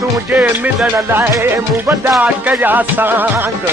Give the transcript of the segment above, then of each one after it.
तुझे मिलण लाइ मूं वॾा कया सांग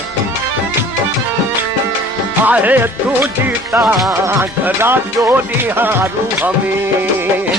आहे तुंहिंजी तांग रात जो ॾींहुं रूह में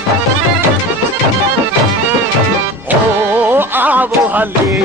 ओ आवो हले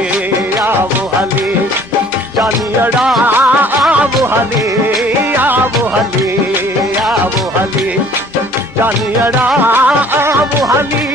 जानियड़ा आवो हले जानियड़ा आवो हली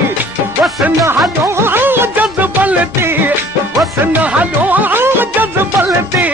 वसन हलो जज़्बलती वसन हलो जज़्बलती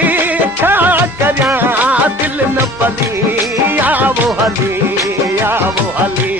छा करियां दिल न पली आवो हली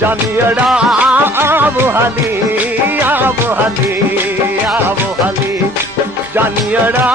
जानियड़ा आवो हली जानियड़ा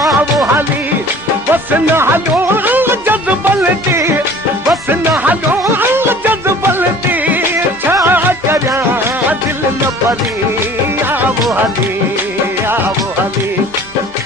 आवो हली वसन हलो जज़्बलती वसन हलो जज़्बलती छा करियां दिल न पली आवो हली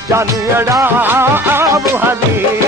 जानियड़ा आवो हली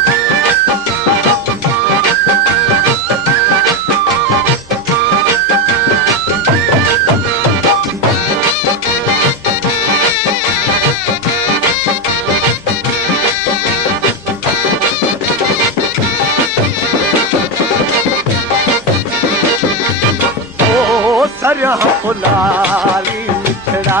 फुलारी मिठड़ा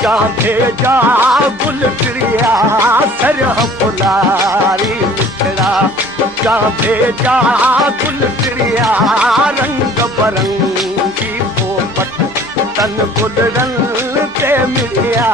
कांधे जा गुल प्रिया सरह फुलारी मिठड़ा कांधे जा गुल प्रिया रंग बरंगी पोपट तन गुलरन ते मिलिया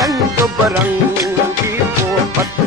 रंग बरंगी पोपट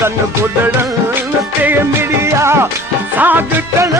तन गुलरन ते मिलिया साग टन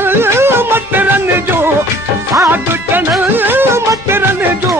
मटरन जो साग टन मटरन जो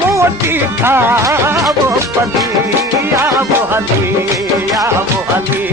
मोटी खावो पली आवो हली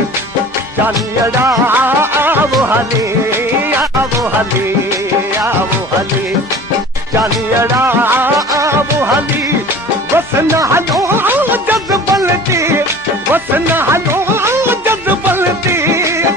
जानियड़ा आवो हली जानियड़ा आवो हली वसन हलो जज़्बलती वसन हलो जज़्बलती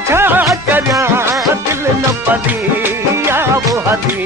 छा करियां दिल न पली आवो हली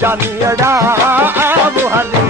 जानियड़ा आवो हली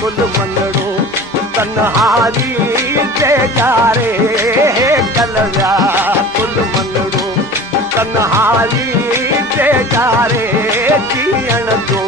कुल मनड़ो तन्हारी जे जारे कलया कुल मनड़ो तन्हारी जे जारे जीअण जो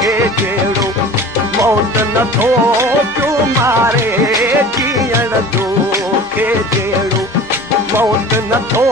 के जेड़ो मौत न नथो पियो मारे जीअण जो के जहिड़ो मौत नथो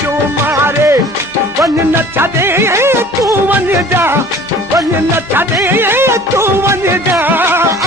पियो मारे वञ न छॾे तूं वञ जा वञ न छॾे तूं वञ जा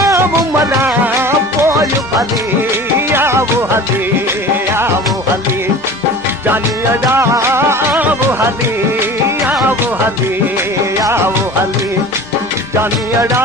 आव मना पोइ भली आव हली जानियड़ा आव हली जानियड़ा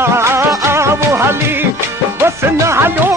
आव हली बस न हलो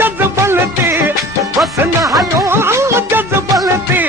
जज़बल ते बस न हलो जज़बल ते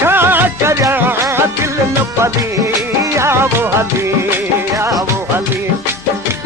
छा करियां दिलि न पली आव हली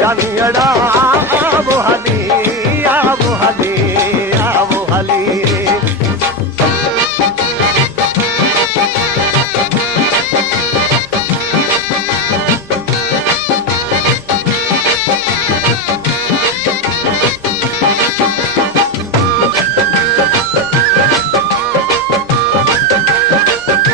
जानियड़ा आव हली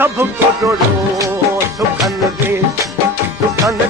सभु कोडड़ो सुखन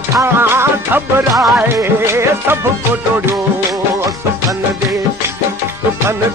खां घबराए सभु कोडड़ो सुखन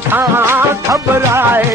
खां घबराए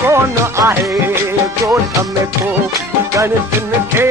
कोन आहे ॻोठ में को गणतिन खे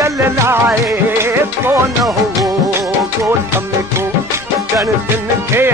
गल लाए कोन हुओ ॻोठ में को गणतिन खे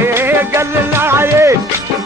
गल लाए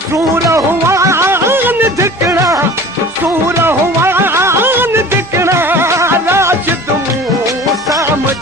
सूर हुआ धिकड़ा सूर हुआ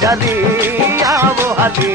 जली आव हली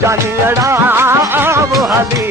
जानियड़ा आव हली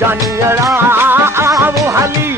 जानियड़ा आव हली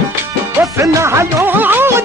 बस न हलो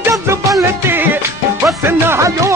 जज़बल ते बस न हलो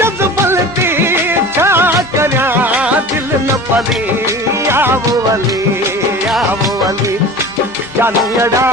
जज़बल ते छा करियां दिलि न पली आव हली जानियड़ा